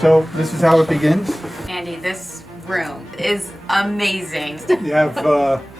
So this is how it begins. Andy, this room is amazing. You have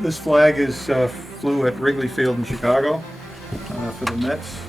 this flag flew at Wrigley Field in Chicago for the Mets.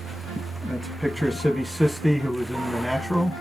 That's a picture of Sibby Sisti, who was in The Natural.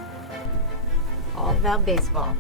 All about baseball.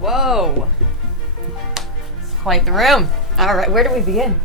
Whoa. It's quite the room. All right, where do we begin?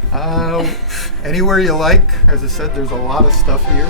Anywhere you like. As I said, there's a lot of stuff here.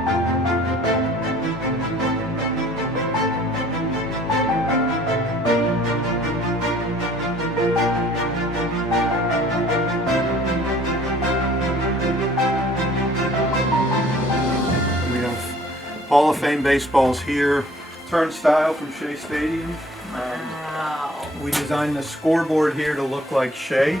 Hall of Fame baseballs here. Turnstile from Shea Stadium. Wow. We designed the scoreboard here to look like Shea.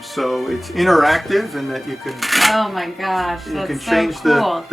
So it's interactive in that you can. Oh my gosh, you that's can so change cool.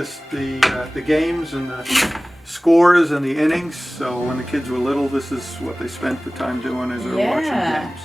the games and the scores and the innings. So when the kids were little, this is what they spent the time doing as they were watching games.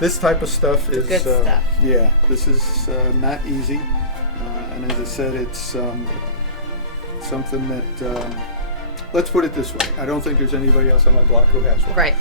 This type of stuff is good stuff. Yeah, this is not easy, and as I said, it's. Something that, let's put it this way, I don't think there's anybody else on my block who has one. Right.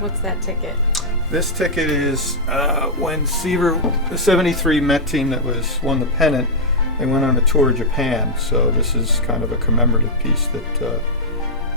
What's that ticket? This ticket is when Seaver, the 73 Met team that won the pennant, they went on a tour of Japan. So this is kind of a commemorative piece that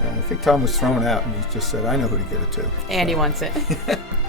I think Tom was throwing out, and he just said, I know who to get it to. Andy wants it.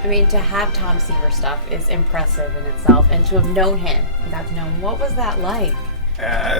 I mean, to have Tom Seaver stuff is impressive in itself, and to have known him, got to know him, what was that like?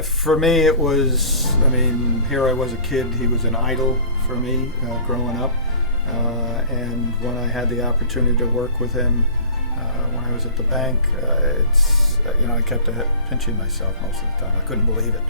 For me, it was, here I was a kid. He was an idol for me growing up. And when I had the opportunity to work with him when I was at the bank, I kept pinching myself most of the time. I couldn't believe it.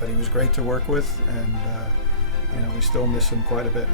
But he was great to work with, and we still miss him quite a bit.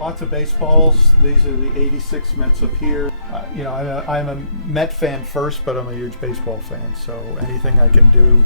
Lots of baseballs. These are the 86 Mets up here. I'm a Met fan first, but I'm a huge baseball fan. So anything I can do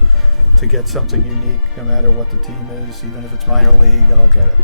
to get something unique, no matter what the team is, even if it's minor league, I'll get it.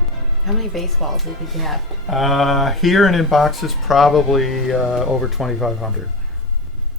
How many baseballs do you think you have? Here and in boxes, probably over 2,500.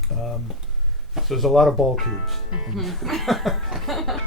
So there's a lot of ball cubes. Mm-hmm.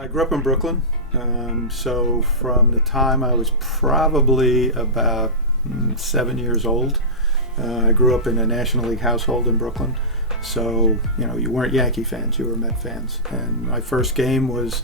I grew up in Brooklyn, so from the time I was probably about 7 years old, I grew up in a National League household in Brooklyn. So, you weren't Yankee fans, you were Met fans. And my first game was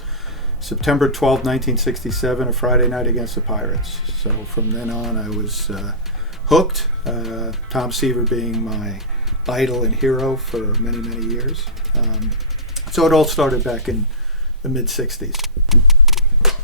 September 12, 1967, a Friday night against the Pirates. So from then on, I was hooked, Tom Seaver being my idol and hero for many, many years. So it all started back in the mid-60s.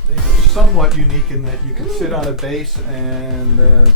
These are somewhat unique in that you can sit on a base and the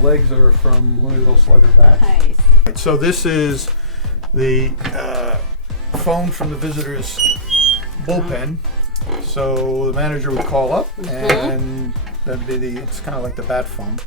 legs are from Louisville Slugger bats. Nice. So this is the phone from the visitors' bullpen. So the manager would call up, and that'd be it's kind of like the bat phone.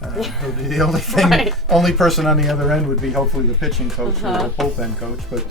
It would be the only thing, right. Only person on the other end would be hopefully the pitching coach or the bullpen coach. But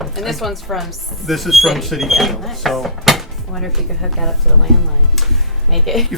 and this one's from This is from City Field. Nice. So I wonder if you could hook that up to the landline. Make it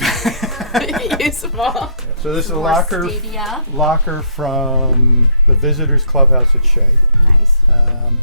useful. So this is a locker from the visitors' clubhouse at Shea. Nice.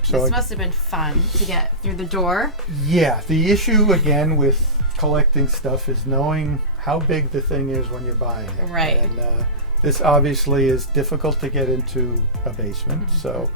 So this must have been fun to get through the door. Yeah. The issue again with collecting stuff is knowing how big the thing is when you're buying it. Right. And this obviously is difficult to get into a basement, so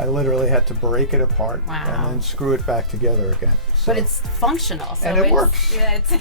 I literally had to break it apart and then screw it back together again. So, but it's functional, so and it works. Yeah, it's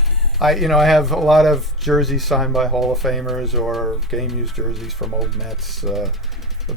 I have a lot of jerseys signed by Hall of Famers or game-used jerseys from old Mets. The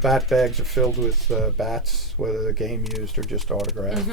bat bags are filled with bats, whether they're game-used or just autographed.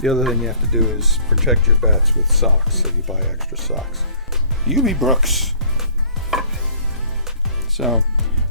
The other thing you have to do is protect your bats with socks, so you buy extra socks. UB Brooks. So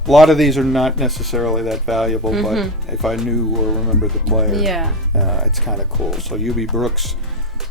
a lot of these are not necessarily that valuable, but if I knew or remembered the player, it's kind of cool. So UB Brooks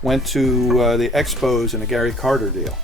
went to the Expos in a Gary Carter deal.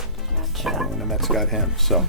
Gotcha. And the Mets got him. So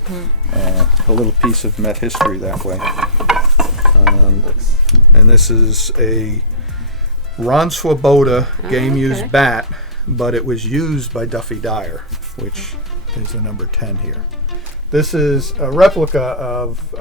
a little piece of Met history that way. And this is a Ron Swoboda game-used bat, but it was used by Duffy Dyer, which is the number 10 here. This is a replica of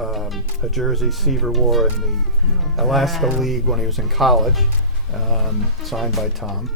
a jersey Seaver wore in the Alaska League when he was in college, signed by Tom.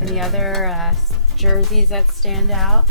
Any other jerseys that stand out?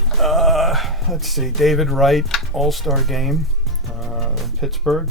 Let's see, David Wright All-Star Game in Pittsburgh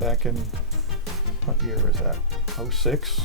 back in, what year was that? 06.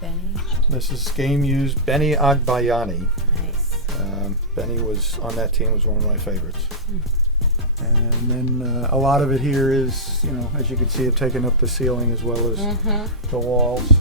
Benny. This is game used Benny Agbayani. Nice. Benny was on that team, was one of my favorites. And then a lot of it here is, as you can see, I've taken up the ceiling as well as the walls.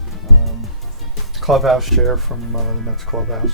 Clubhouse chair from the Mets clubhouse.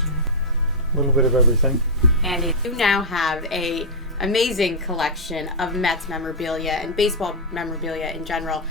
A little bit of everything. Andy, you now have a amazing collection of Mets memorabilia and baseball memorabilia in general.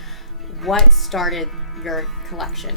What started your collection?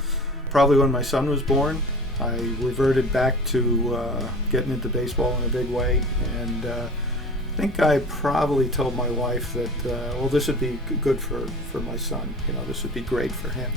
Probably when my son was born, I reverted back to getting into baseball in a big way, and I think I probably told my wife that, this would be good for my son. This would be great for him.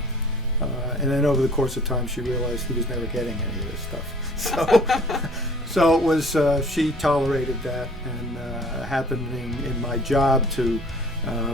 And then over the course of time, she realized he was never getting any of this stuff. So it was, she tolerated that, and happening in my job to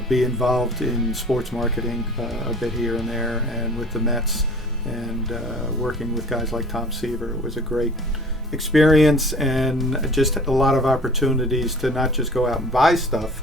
be involved in sports marketing a bit here and there, and with the Mets, and working with guys like Tom Seaver. It was a great experience, and just a lot of opportunities to not just go out and buy stuff,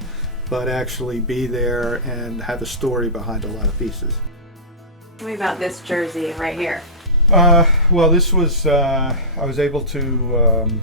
but actually be there and have a story behind a lot of pieces. Tell me about this jersey right here. Well, this was, I was able to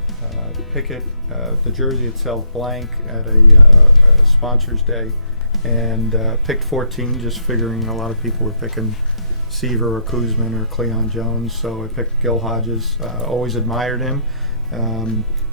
pick it, the jersey itself, blank at a sponsors day, and picked 14, just figuring a lot of people were picking Seaver or Kuzman or Cleon Jones, so I picked Gil Hodges. Always admired him.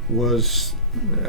Was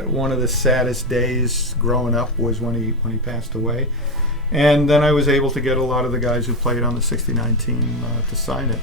one of the saddest days growing up was when he passed away. And then I was able to get a lot of the guys who played on the '69 team to sign it.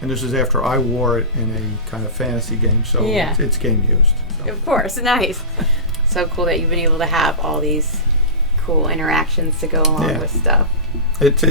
And this is after I wore it in a kind of fantasy game, so it's game used. So. Of course, nice. So cool that you've been able to have all these cool interactions to go along with stuff. It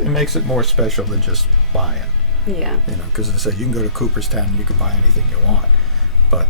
makes it more special than just buying. Yeah. Because as I say, you can go to Cooperstown and you can buy anything you want, but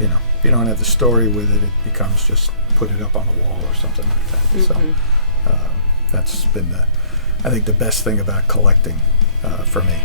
if you don't have the story with it, it becomes just put it up on the wall or something like that. So that's been I think the best thing about collecting for me.